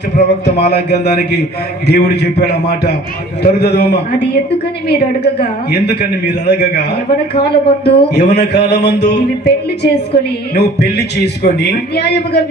First ప్రవక్త మాలా గ్రంథానికి దేవుడు చెప్పాడు ఆ మాట. తరుదోమ అది ఎందుకని మీరు అడగగా యవన కాలమందు ఇవి పెళ్లి చేసుకొని నువ్వు పెళ్లి చేసుకొని అన్యాయముగా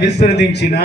విసర్జించిన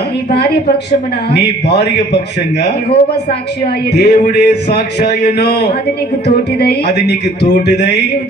నీ భార్య పక్షంగా యెహోవా సాక్షి ఆయను, దేవుడే సాక్షాయను. అది నీకు తోటిదై నువ్వు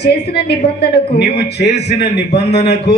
చేసిన నిబంధనకు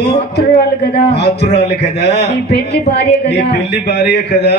పాత్రురాలు కదా. నీ పెళ్లి భార్య కదా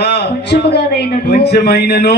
కొంచెమైనను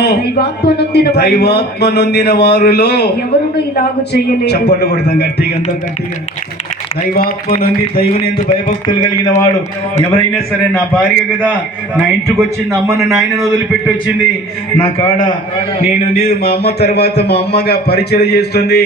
దైవాత్మ నొందిన వారిలో ఎవరును ఇలాగు చేయలేదు. చప్పట్లు కొడతాం గట్టిగా, అంతా గట్టిగా. దైవాత్మ నుండి దైవుని ఎందు భయభక్తులు కలిగిన వాడు ఎవరైనా సరే, నా భార్య కదా, నా ఇంటికి వచ్చింది, అమ్మను నాయనను వదిలిపెట్టి వచ్చింది నా కాడ, నేను మా అమ్మ తర్వాత మా అమ్మగా పరిచయం చేస్తుంది.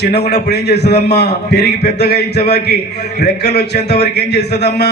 చిన్నగున్నప్పుడు ఏం చేస్తుందమ్మా, పెరిగి పెద్దగా ఇంచవాకి రెక్కలు వచ్చేంత వరకు ఏం చేస్తుందమ్మా,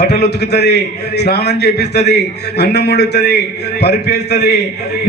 బట్టలు ఉతుకుతుంది, స్నానం చేపిస్తుంది, అన్నం వండుతుంది, పరుపు వేస్తుంది,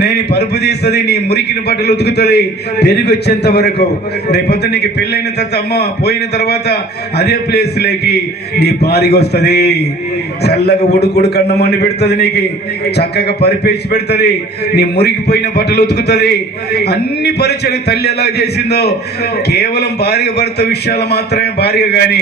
నేను పరుపు తీస్తుంది, నీ మురికిన బట్టలు ఉతుకుతుంది పెరిగి వచ్చేంత వరకు. రేపొద్దు నీకు పెళ్ళైన తర్వాత అమ్మ పోయిన తర్వాత అదే ప్లేస్ లేకి నీ భార్య వస్తుంది, చల్లగా ఉడుకుడు కన్నం వండి పెడుతుంది, నీకు చక్కగా పరిపేసి పెడుతుంది, నీ మురిగిపోయిన బట్టలు ఉతుకుతుంది. అన్ని పరిచయం తల్లి ఎలా చేసిందో, కేవలం భార్య భర్త విషయాలు మాత్రమే భార్య గాని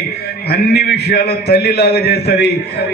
అన్ని విషయాలు తల్లిలాగా చేస్తుంది.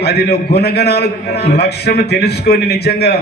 అది నువ్వు గుణగణాలు లక్ష్యం తెలుసుకొని నిజంగా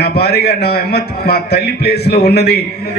నా భార్యగా, నా అమ్మ మా తల్లి ప్లేస్ లో ఉన్నది,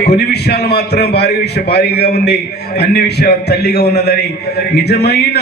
కొన్ని విషయాలు మాత్రం భార్యగా ఉంది, అన్ని విషయాలు తల్లిగా ఉన్నదని నిజమైన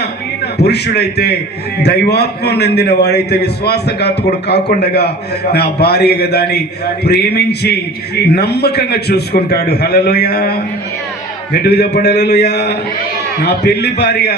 పురుషుడైతే, దైవాత్మ నొందిన వాడైతే, విశ్వాసఘాతకుడు కాకుండా నా భార్య కదా అని ప్రేమించి నమ్మకంగా చూసుకుంటాడు. హల్లెలూయా, గట్టిగా చెప్పండి హల్లెలూయా. నా పెళ్లి భార్య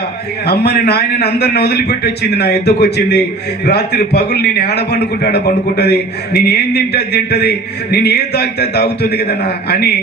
అమ్మని నాయనని అందరిని వదిలిపెట్టి వచ్చింది, నా ఎద్దుకు వచ్చింది. రాత్రి పగులు నేను ఆడ పండుకుంటుంది, నేను ఏం తింటది, నేను ఏం తాగుతుంది కదా అని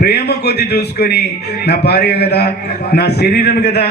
ప్రేమ కొద్ది చూసుకొని, నా భార్య కదా, నా శరీరం కదా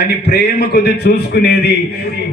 అని ప్రేమ కొద్ది చూసుకునేది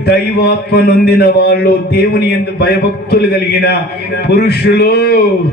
దైవాత్మ నొందిన వాళ్ళు, దేవుని యందు భయభక్తులు కలిగిన పురుషులు.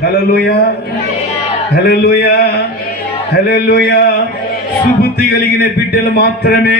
హల్లెలూయా, హల్లెలూయా, హల్లెలూయా. సుబుద్ధి కలిగిన బిడ్డలు మాత్రమే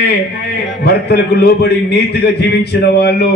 భర్తలకు లోబడి నీతిగా జీవించిన వాళ్ళు.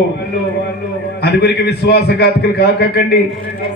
అందుకొరికి విశ్వాసఘాతకులు కాకండి,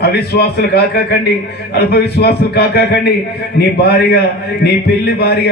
అవిశ్వాసులు కాకండి, అల్ప విశ్వాసులు కాకండి. నీ భార్యగా, నీ పెళ్లి భార్య,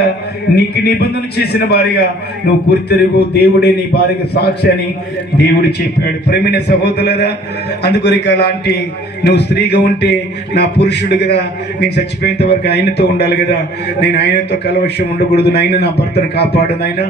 నీకు నిబంధన చేసిన భార్య నువ్వు గుర్తెరుగు, దేవుడే నీ భార్యకు సాక్షి అని దేవుడు చెప్పాడు. ప్రేమైన సహోదరులారా, అందుకొరికి అలాంటి నువ్వు స్త్రీగా ఉంటే, నా పురుషుడు కదా, నేను చచ్చిపోయేంత వరకు ఆయనతో ఉండాలి కదా, నేను ఆయనతో కలవశం ఉండకూడదు, నాయన నా భర్తను కాపాడు, నాయన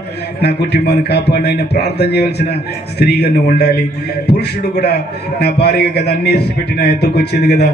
నా కుటుంబాన్ని కాపాడు, నాయన ప్రార్థన చేయవలసిన స్త్రీగా నువ్వు ఉండాలి. పురుషుడు కూడా నా భార్య కదా, అన్ని పెట్టి నా ఎత్తుకు వచ్చింది కదా,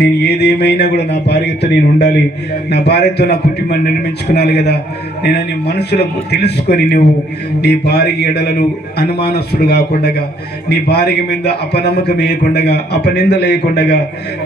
నేను ఏదేమైనా కూడా నా భార్యతో నేను ఉండాలి, నా భార్యతో నా కుటుంబాన్ని నిర్మించుకున్నాను కదా, నేను నీ మనసులో తెలుసుకొని నువ్వు నీ భార్య ఎడలను అనుమానస్తుడు కాకుండా, నీ భార్య మీద అపనమ్మకం వేయకుండా, అపనిందలు వేయకుండా,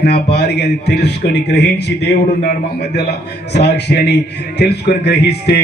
నా భార్య అని తెలుసుకొని గ్రహించి, దేవుడు ఉన్నాడు మా మధ్యలో సాక్షి అని తెలుసుకొని గ్రహిస్తే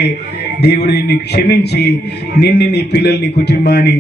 దేవుడు నిన్ను క్షమించి నిన్ను, నీ పిల్లల్ని, కుటుంబాన్ని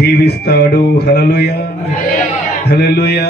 దీవిస్తాడు. హల్లెలూయా, హల్లెలూయా.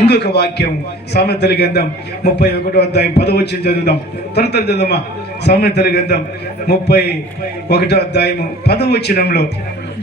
ఇంకొక వాక్యం సామెతల గ్రంథం 31వ అధ్యాయం 10వ వచనం చదువుదాం. త్వరగా చదువుదామా. సామెతల గ్రంథం 31వ అధ్యాయం 10వ వచనంలో,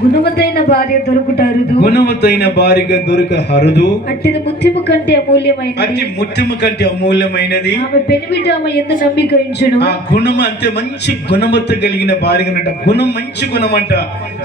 గుణవతైన భార్య దొరుకుట అరుదు, గుణవతైన భార్యగా దొరక హరుదు, అట్టిది ముత్యము కంటే అమూల్యమైనది, అట్టి ముత్యము కంటే అమూల్యమైనది, ఆమె పెనిమిటి ఆమె యందు నమ్మిక ఉంచును. ఆ గుణం అంతే మంచి గుణవత కలిగిన భార్య అంట. గుణం మంచి గుణం అంట,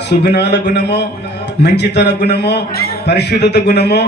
సుగుణాల గుణమో, మంచితన గుణమో, పరిశుద్ధత గుణమో,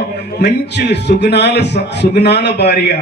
మంచి సుగుణాల భార్య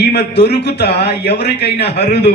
ఈమె దొరుకుతా ఎవరికైనా హరుదు,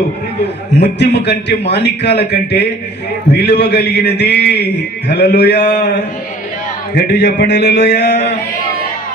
ముత్యము కంటే, మాణిక్యాల కంటే విలువ కలిగినది. హల్లెలూయా, గట్టి చెప్పండి హల్లెలూయా.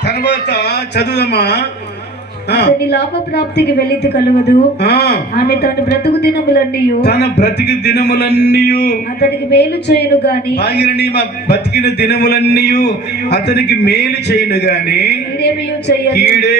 తర్వాత చదువుదామా. లాభ ప్రాప్తికి వెళ్ళితే కలుగదు, ఆమె తన బ్రతుకు దినములన్నీ అతనికి మేలు చేయను గాని, బతికిన దినములన్నీ అతనికి మేలు చేయను గాని కీడే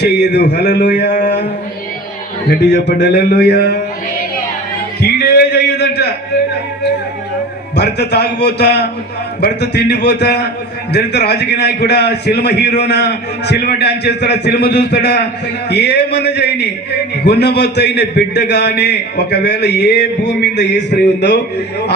చెయ్యదు. హల్లెలూయా, గట్టి చెప్పండి హల్లెలూయా. కీడే చెయ్యదంట. భర్త తాగుపోతా, భర్త తిండిపోతా, దళిత రాజకీయ నాయకుడా, సినిమా హీరోనా, సినిమా డాన్స్ చేస్తాడా, సినిమా చూస్తాడా, ఏమన్నా చేయని గుణవత్తైన బిడ్డగానే ఒకవేళ ఏ భూమి మీద ఏ స్త్రీ ఉందో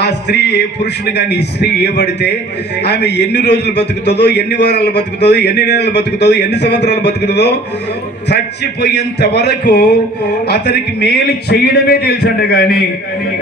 ఆ స్త్రీ ఏ పురుషుని కానీ ఈ స్త్రీ ఇవ్వబడితే ఆమె ఎన్ని రోజులు బతుకుతుందో, ఎన్ని వారాలు బతుకుతుందో, ఎన్ని నెలలు బతుకుతుందో, ఎన్ని సంవత్సరాలు బతుకుతుందో, చచ్చిపోయేంత వరకు అతనికి మేలు చేయడమే తెలుసంట కానీ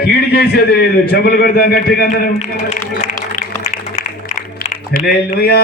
కీడు చేసేది లేదు. చెప్పులు కొడతాం గట్టిగా అందరం. హల్లెలూయా,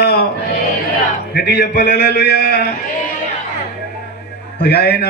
గట్టిగా చెప్పాలి హల్లెలూయా. ఒక ఆయన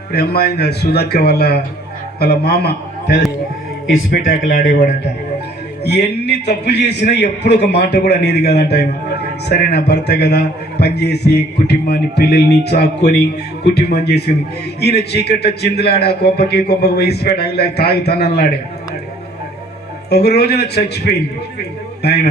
ఇప్పుడు అమ్మాయింది సుధక్క వాళ్ళ మామ ఇస్పెటాకులు ఆడేవాడంట. ఎన్ని తప్పులు చేసినా ఎప్పుడు ఒక మాట కూడా అనేది కదంట. ఆయన సరే నా భర్త కదా, పనిచేసి కుటుంబాన్ని పిల్లల్ని చాక్కొని కుటుంబం చేసింది. ఈయన చీకట్ల చిందులాడ కొంపకి ఇస్పెటాకులు తాగి తనలాడే. ఒక రోజున చచ్చిపోయింది. ఆయన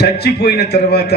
చచ్చిపోయిన తర్వాత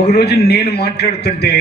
ఒకరోజు నేను మాట్లాడుతుంటే,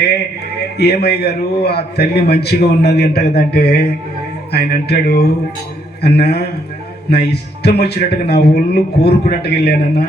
ఏమయ్య గారు ఆ తల్లి మంచిగా ఉన్నది అంట కదంటే, ఆయన అంటాడు, అన్నా నా ఇష్టం వచ్చినట్టుగా నా ఒళ్ళు కోరుకున్నట్టుగా వెళ్ళానన్నా.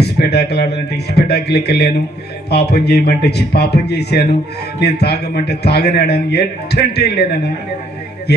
ఇసుపెటాకులు ఆడాలంటే ఇసుపెటాకులకి వెళ్ళాను, పాపం చేయమంటే పాపం చేశాను, నేను తాగమంటే తాగనాడాను, ఎట్టంటే వెళ్ళానన్నా.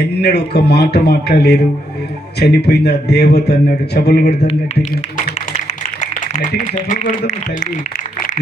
ఎన్నడూ ఒక మాట మాట్లాడలేదు. చనిపోయింది ఆ దేవత అన్నాడు. చెప్పులు కొడతాం గట్టిగా, గట్టిగా చెప్పులు కొడతాం. తల్లి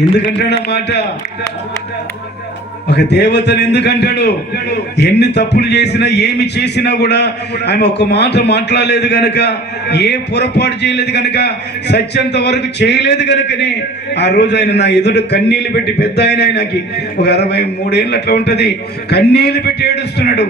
ఎందుకంటాడు ఆ మాట? ఒక దేవతను ఎందుకంటాడు? ఎన్ని తప్పులు చేసినా ఏమి చేసినా కూడా ఆమె ఒక మాట మాట్లాడలేదు కనుక, ఏ పొరపాటు చేయలేదు కనుక, సత్యంత వరకు చేయలేదు కనుకనే ఆ రోజు ఆయన నా ఎదుట కన్నీళ్ళు పెట్టి, పెద్ద ఆయనకి ఒక 63 ఏళ్ళు అట్లా ఉంటుంది, కన్నీళ్ళు పెట్టి ఏడుస్తున్నాడు.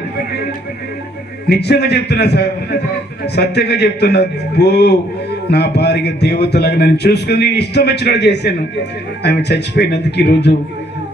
నిజంగా చెప్తున్నా సార్, సత్యంగా చెప్తున్నా. నా భార్య దేవతలాగా నన్ను చూసుకుని ఇష్టం వచ్చినట్టు చేశాను. ఆమె చచ్చిపోయినందుకు ఈరోజు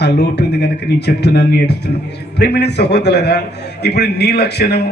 ఆ లోటు ఉంది కనుక నేను చెప్తున్నాను, ఏడుస్తున్నాను. ప్రేమైన సహోదరులారా, ఇప్పుడు నీ లక్షణము,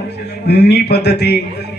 నీ పద్ధతి,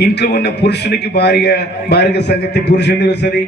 ఇంట్లో ఉన్న పురుషునికి భార్య సంగతి పురుషుని తెలుస్తుంది,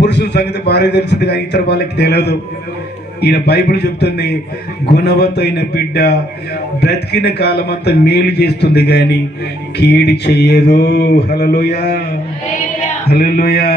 పురుషుని సంగతి భార్య తెలుస్తుంది, కానీ ఇతర వాళ్ళకి తెలియదు. ఈయన బైబిల్ చెప్తుంది, గుణవత్తైన బిడ్డ బ్రతికిన కాలం అంతా మేలు చేస్తుంది కానీ కీడి చెయ్యదు. హల్లెలూయా, హల్లెలూయా.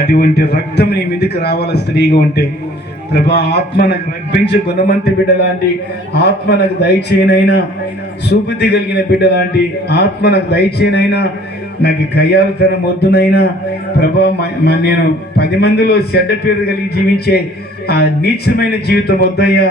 అటువంటి రక్తం నీ మీదకి రావాల స్త్రీగా ఉంటే. ప్రభా, ఆత్మ నాకు రప్పించి గుణమంతి బిడ్డ లాంటి ఆత్మ నాకు దయచేయనైనా, సుబుద్ధి కలిగిన బిడ్డ లాంటి ఆత్మ నాకు దయచేయనైనా, నాకు గయ్యాలతనం వద్దునైనా. ప్రభా, నేను 10 మందిలో చెడ్డ పేరు కలిగి జీవించే ఆ నీచమైన జీవితం వద్దయ్యా.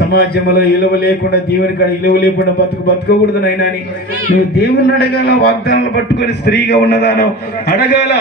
సమాజంలో ఇలువ లేకుండా, దేవుని కాడ ఇలువ లేకుండా బతకకూడదునైనా అని నువ్వు దేవుణ్ణి అడగాల. వాగ్దానాలు పట్టుకొని స్త్రీగా ఉన్నదానో అడగాల.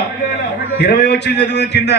20 వచ్చిన చదువు కింద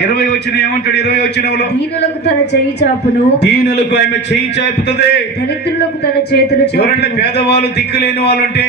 20 వచ్చిన ఏమంటాడు? 20 వచ్చినలో దీనులకు తన చెయ్యి చాపును, దీనులకు ఆమె చెయ్యి చాపుతుంది, దరిద్రులకు తన చేతులు చాపును. ఎవరంటే పేదవాళ్ళు, దిక్కులేని వాళ్ళు ఉంటే,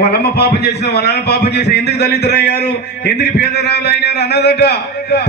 వాళ్ళమ్మ పాపం చేసిన, వాళ్ళ నాన్న పాపం చేసిన, ఎందుకు దళితులయ్యారు, ఎందుకు పేదరాలు అయినారు అన్నదట.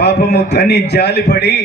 పాపము తని జాలిపడి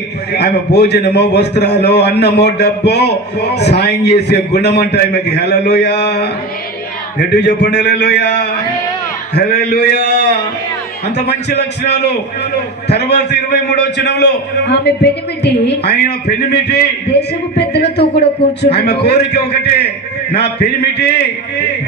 ఆమె భోజనమో, వస్త్రాలు, అన్నమో, డబ్బో సాయం చేసే గుణం అంట ఆమెకి. హల్లెలూయా, గట్టిగా చెప్పండి హల్లెలూయా, హల్లెలూయా. అంత మంచి లక్షణాలు. తర్వాత 23వ వచనంలో ఆమె పెనిమిటి, ఆయన పెనిమిటి దేశపు పెద్దలతో కూడా కూర్చుని, ఆమె కోరిక ఒకటే, నా పెనిమిటి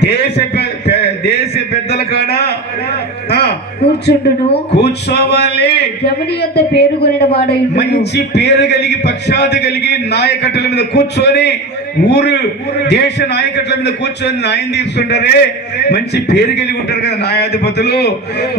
దేశ పెద్దల కాడ కూర్చుండును, కూర్చోవాలి. గమని యొద్ద పేరు కొనిన వాడై మంచి పేరు కలిగి, పక్షాది కలిగి, నాయకట్ల మీద కూర్చొని, ఊరు దేశ నాయకట్ల మీద కూర్చొని న్యాయం తీస్తుంటారే, మంచి పేరు కలిగి ఉంటారు కదా న్యాయాధిపతులు.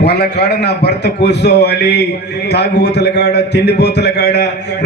వాళ్ళ కాడ నా భర్త కూర్చోవాలి. తాగుబోతుల కాడ, తిండిపోతుల కాడ,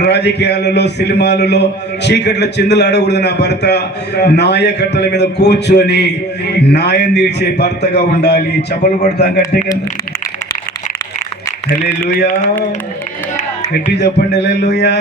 రాజకీయాలలో, సినిమాలలో చీకట్ల చిందులు ఆడకూడదు. నా భర్త నాయకట్టల మీద కూర్చొని న్యాయం తీర్చే భర్తగా ఉండాలి. చపలు కొడతాం గట్టిగా. హల్లెలూయా, గట్టి చెప్పండి హల్లెలూయా.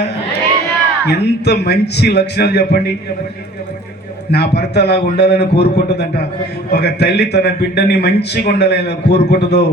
ఎంత మంచి లక్షణాలు చెప్పండి. నా భర్త అలా ఉండాలని కోరుకుంటుందంట. ఒక తల్లి తన బిడ్డని మంచిగా ఉండాలని కోరుకుంటుందో,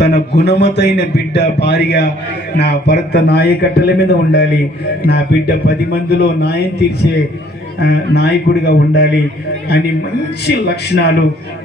తన గుణమతైన బిడ్డ భార్య, నా భర్త నాయకట్టల మీద ఉండాలి, నా బిడ్డ 10 మందిలో న్యాయం తీర్చే నాయకుడిగా ఉండాలి అని మంచి లక్షణాలు.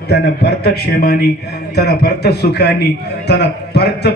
తన భర్త క్షేమాన్ని, తన భర్త సుఖాన్ని, తన భర్త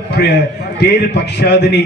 పేరు పక్షాదిని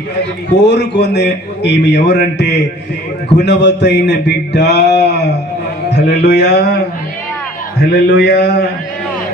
కోరుకొని ఈమె ఎవరంటే గుణవతైన బిడ్డ. హల్లెలూయా, హల్లెలూయా.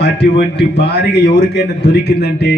అటువంటి భార్య ఎవరికైనా దొరికిందంటే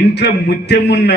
ఇంట్లో ముత్యమున్న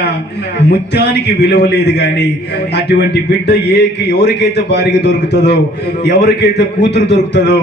ముత్యానికి విలువ లేదు. కానీ అటువంటి బిడ్డ ఎవరికైతే భార్య దొరుకుతుందో, ఎవరికైతే కూతురు దొరుకుతుందో,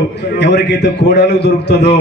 ఎవరికైతే కోడలు దొరుకుతుందో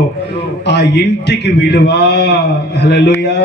ఆ ఇంటికి విలువ. హల్లెలూయా,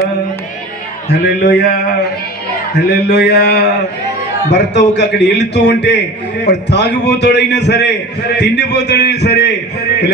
హల్లెలూయా, హల్లెలూయా. భర్త అక్కడ వెళుతూ ఉంటే వాడు తాగిపోతాడైనా సరే, తిండిపోతాడైనా సరే,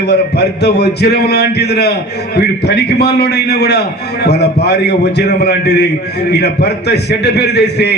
వాళ్ళ భర్త వజ్రం లాంటిదిరా, వీడు పనికి మాలోనైనా కూడా వాళ్ళ భార్య వజ్రం లాంటిది. ఈయన భర్త చెడ్డ పేరు తెస్తే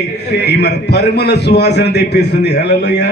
ఈమె పరిమళ సువాసన తెప్పిస్తుంది. హల్లెలూయా,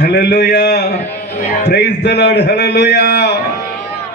హల్లెలూయా, ప్రైజ్ ది లార్డ్, హల్లెలూయా.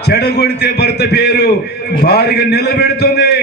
చెడగొడితే భర్త పేరు భార్యగా నిలబెడుతుంది.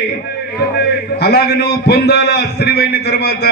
అలాగ నువ్వు పొందాలా స్త్రీవైన తర్వాత.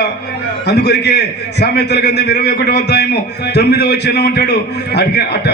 అందుకొరికే సామెతల గ్రంథం 21వ అధ్యాయము 9వ వచనం అంటాడు,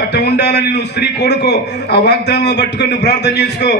అట్ట ఉండాలని నువ్వు స్త్రీ కొడుకో, ఆ వాగ్దానం పట్టుకొని నువ్వు ప్రార్థన చేసుకో.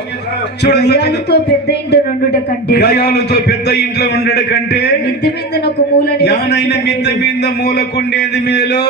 చూడండి, గయాలతో పెద్ద ఇంట్లో నుండుట కంటే, గయాలతో పెద్ద ఇంట్లో ఉండట కంటే మిద్దె మీద ఒక మూలని యానైన మిద్దె మీద మూలకుండేది మేలు.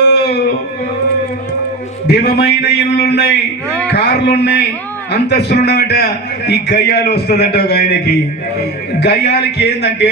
దివ్యమైన ఇళ్ళున్నాయి, కార్లున్నాయి, అంతస్తులున్నామట. ఈ గయ్యాలు వస్తుందంట ఒక ఆయనకి. గయ్యాలకి ఏంటంటే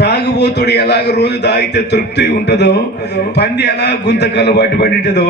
తాగుబోతుడు ఎలాగ రోజు తాగితే తృప్తి ఉంటుందో, పంది ఎలా గుంతకలు పట్టుబడి ఉంటుందో,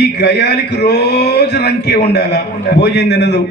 ఈ గయ్యాలకి రోజు రంకే ఉండాల. భోజనం తినదు,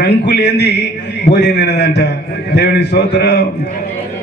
రంకు లేని భోజనం తినదంట. దేవుని స్తోత్రం.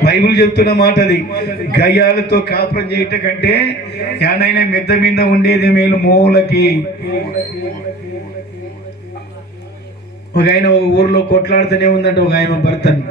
బైబిల్ చెప్తున్న మాట అది. గయ్యాలతో కాపురం చేయటం కంటే ఏనైనా మిద్ద మీద ఉండేది మేలు మూలకి. ఒక ఆయన ఊర్లో కొట్లాడుతూనే ఉందంట ఒక ఆయన భర్తని.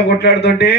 కొట్లాడుతుంటే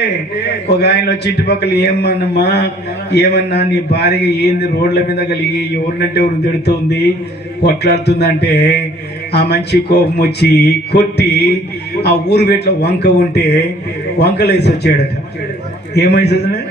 ఒక ఆయన వచ్చి ఇంటి పక్కల, ఏమన్నా నీ భార్య ఏంది రోడ్ల మీద కలిగి ఎవరినంటే ఎవరు తిడుతుంది, కొట్లాడుతుందంటే ఆ మంచి కోపం వచ్చి కొట్టి ఆ ఊరు వేట్ల వంక ఉంటే వంకలేసి వచ్చాడట. ఏమైసి వచ్చాడు?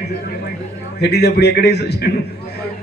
ఎప్పుడు ఎక్కడేసి వచ్చాడు?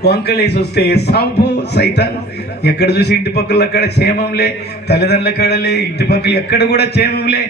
వంకలేసి వస్తే సాపు సైతాన్. ఎక్కడ చూసి ఇంటి పక్కల అక్కడ క్షేమంలే, తల్లిదండ్రుల కాడలే, ఇంటి పక్కల ఎక్కడ కూడా క్షేమంలే.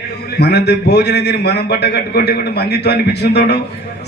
మన భోజనం తిని మనం బట్ట కట్టుకుంటే కూడా మందితో అనిపించుకుంటాడు.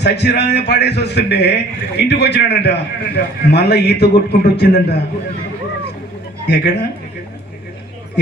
సచ్చిరానే పడేసి వస్తుంటే ఇంటికి వచ్చినాడంట. మళ్ళీ ఈత కొట్టుకుంటూ వచ్చిందంట.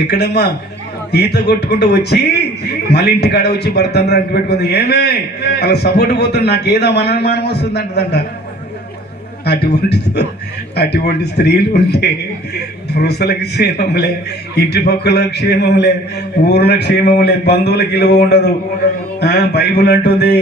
ఎక్కడమ్మా? ఈత కొట్టుకుంటూ వచ్చి మళ్ళీ ఇంటికాడ వచ్చి భర్త అందరూ అంటి పెట్టుకుంది. ఏమే అలా సపోర్ట్ పోతుంది, నాకు ఏదో మనమానం వస్తుందంటదంట. అటువంటి స్త్రీలు ఉంటే పురుషులకు క్షేమంలే, ఇంటి పక్కల క్షేమంలే, ఊర్ల క్షేమంలే, బంధువులకు విలువ ఉండదు. బైబుల్ అంటుంది,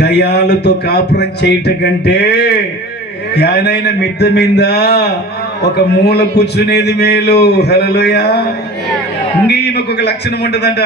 గయాలతో కాపురం చేయటం కంటే యానైనా మిద్ద మీద ఒక మూల కూర్చునేది మేలు. హల్లెలూయా. ఈమెకు ఒక లక్షణం ఉంటుందంట.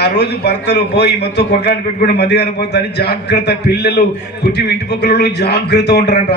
ఆ రోజు భర్తలు పోయి మొత్తం కొట్లాడి పెట్టుకుని మధ్యగానే పోతాని జాగ్రత్త, పిల్లలు పుట్టి ఇంటి పక్కల జాగ్రత్త ఉంటారంట.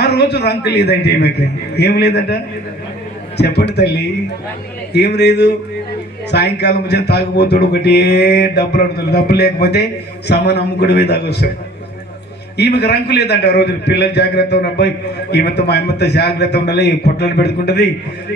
ఆ రోజు రంకు లేదంటే ఈమెకి. ఏం లేదంట చెప్పండి తల్లి, ఏం లేదు. సాయంకాలం వచ్చి తాగిపోతాడు, ఒకటే డబ్బులు అడుగుతాడు. డబ్బు లేకపోతే సమాన అమ్ముకుడివే తాగొస్తాడు. ఈమెకు రంకు లేదంట. ఆ రోజు పిల్లలు జాగ్రత్త ఉన్న, అబ్బాయి ఈమెతో మా అమ్మతో జాగ్రత్త ఉండాలి, కొట్లాట పెట్టుకుంటుంది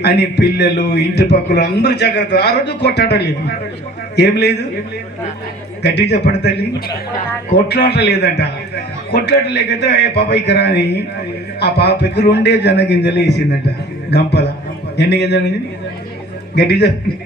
అని పిల్లలు ఇంటి పక్కలు అందరూ జాగ్రత్త. ఆ రోజు కొట్లాట లేదు. ఏం లేదు? గట్టిగా చెప్పండి తల్లి. కొట్లాట లేదంట. కొట్లాట లేకపోతే పాప ఇక్కడ అని ఆ పాపకి 2 జనగింజలు వేసిందంట గంపల. ఎన్ని గింజలు? గట్టిగా చెప్పండి.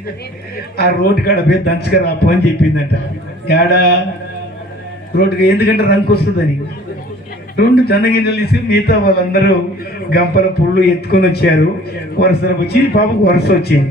ఆ రోడ్డు కాడ పోయి దంచుకరా అని చెప్పిందంట. ఏడా రోడ్డుకి, ఎందుకంటే రంకు వస్తుందని. 2 జనగింజలు ఇస్తే మిగతా వాళ్ళందరూ గంపల పుళ్ళు ఎత్తుకొని వచ్చారు. వరుసలకు వచ్చి పాపకు వరుస వచ్చింది.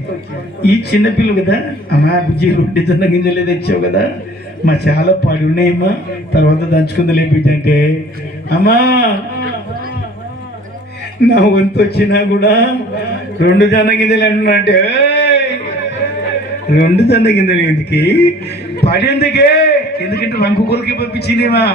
ఈ చిన్నపిల్లలు కదా, అమ్మా బుజ్జి 2 జనగింజలు తెచ్చావు కదా, మా చాలా పాడు ఉన్నాయమ్మా, తర్వాత దంచుకుంది లేపించంటే, అమ్మా నా వంతు వచ్చినా కూడా 2 జనగింజలు అంటున్నాంటే, 2 జనగింజలు ఎందుకు పడేందుకే? ఎందుకంటే రంకు కొరకే పంపించిందేమా.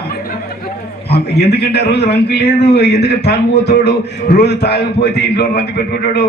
ఎందుకంటే ఆ రోజు రంకు లేదు. ఎందుకంటే తాగుపోతాడు, రోజు తాగిపోతే ఇంట్లో రంకు పెట్టుకుంటాడు.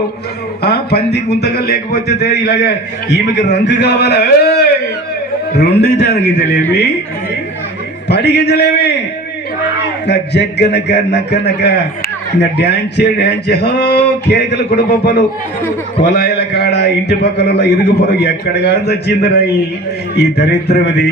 పంది గుంతగా లేకపోతే ఇలాగే ఈమెకి రంకు కావాలా? 2 జనగింజలేవి, 10 గింజలేవి. నా జగ్గనక నక్కనక ఇంకా డ్యాన్స్ హో కేకలు కుడపలు, కొలాయిల కాడ ఇంటి పక్కల ఇరుగు పొరుగు ఎక్కడ కాదు వచ్చిందిరా ఈ దరిద్రమది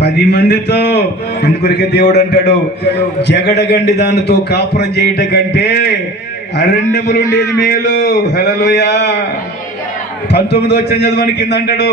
10 మందితో. అందుకొరికే దేవుడు అంటాడు, జగడగండి దానితో కాపురం చేయటం కంటే అరణ్యములు ఉండేది మేలు. హల్లెలూయా. 19 వచ్చిన చదవని కింద అంటాడు,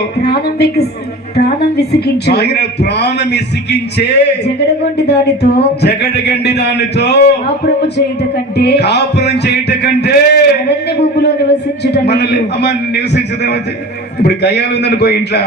ప్రాణం విసిగించు తాగిన ప్రాణం ఇసికించే జగడగొండి దానితో జగడగండి దానితో కాపురము చేయుట కంటే కాపురం చేయట కంటే అరణ్య భూమిలో నివసించుట మనల్ని అమ్మ నివసించడం అంటే ఇప్పుడు గయ్యాలు ఉందనుకో ఇంట్లో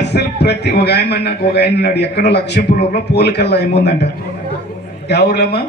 అసలు ప్రతి ఒక ఆయన నాకు ఒక ఆయన ఉన్నాడు ఎక్కడో లక్ష్మీపురంలో పూలకల్లా ఏముందంట, ఎవరులమ్మా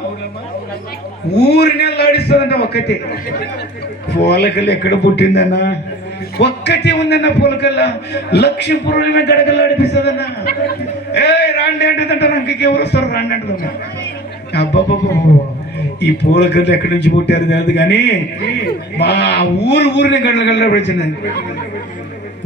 ఊరిని ఆడిస్తుందంట ఒక్కతే. పూలకల్లా ఎక్కడ పుట్టిందన్నా, ఒక్కతే ఉందన్న పూలకల్లా, లక్ష్మీపురమే గడగల్లా ఆడిపిస్తుందన్న. రాండి అంటుందంట, నాకు ఎవరు వస్తారు రాండి అంటుందన్న. అబ్బాబాబా ఈ పూలకల్లు ఎక్కడి నుంచి పుట్టారు తెలియదు కానీ మా ఊరిని గడగల్లా వచ్చింది.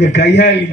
ఇక గయ్యాలి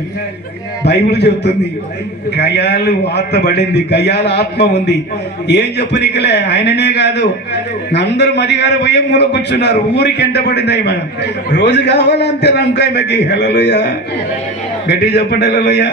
బైబిల్ చెప్తుంది, గయాలు ఆత్మ పడింది, గయాల ఆత్మ ఉంది. ఏం చెప్పు నీకులే, ఆయననే కాదు అందరూ మదిగారు పోయే మూల కూర్చున్నారు. ఊరికి ఎంట పడింది అయ్యమ, రోజు కావాలంతే రంకాయ మగ్గి. హల్లెలూయా, గట్టి చెప్పండి హల్లెలూయా.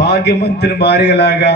భాగ్యవంతుని భార్యలాగా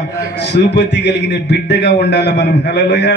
సుపతి కలిగిన బిడ్డగా ఉండాలి మనం. హల్లెలూయా,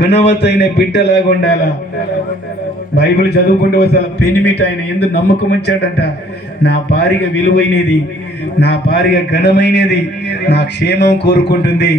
గుణవత్తైన బిడ్డలాగా ఉండాలా. బైబిల్ చదువుకుంటూ అసలు పెనిమిటి ఆయన ఎందుకు నమ్మకం ఉంచాడంట, నా భార్య విలువైనది, నా భార్య ఘనమైనది, నా క్షేమం కోరుకుంటుంది,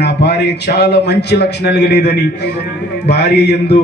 నా భార్య చాలా మంచి లక్షణాలు కలిగేదని భార్య యందు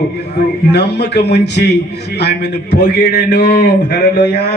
నమ్మకం ఉంచి ఆమెను పొగిడెను. హల్లెలూయా,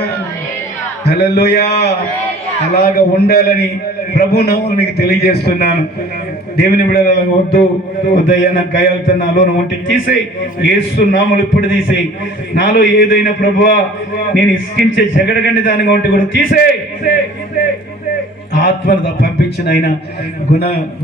హల్లెలూయా. అలాగా ఉండాలని ప్రభు నామమున తెలియజేస్తున్నాను. దేవుని బిడ్డల వద్దు ఉదయ నాకు గాయాలతో నాలో ఉంటే తీసేయి, యేసు నామములు ఇప్పుడు తీసేయి. నాలో ఏదైనా ప్రభువా నేను ఇసుకించే జగడగండి దానిగా ఉంటే కూడా తీసేయి. ఆత్మను పంపించిన ఆయన,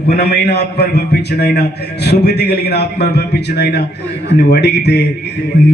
గుణమైన ఆత్మను పంపించిన ఆయన, సుబుద్ధి కలిగిన ఆత్మను పంపించిన ఆయన నువ్వు అడిగితే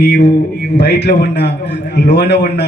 నీవు బయటలో ఉన్నా లోన ఉన్నా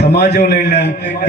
సమాజంలో వెళ్ళినా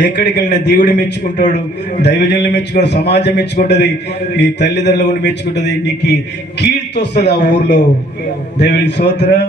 ఎక్కడికి వెళ్ళినా దేవుడు మెచ్చుకుంటాడు, దైవజనులు మెచ్చుకుంటాడు, సమాజం మెచ్చుకుంటుంది, నీ తల్లిదండ్రులు కూడా మెచ్చుకుంటుంది, నీకు కీర్తి వస్తుంది ఆ ఊర్లో. దేవుని స్తోత్రం,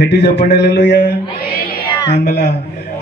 గట్టి చెప్పండి హల్లెలూయా. అందువల్ల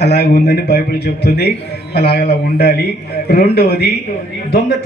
అలాగ ఉందని బైబిల్ చెప్తుంది, అలా ఉండాలి. రెండవది దొంగతనం.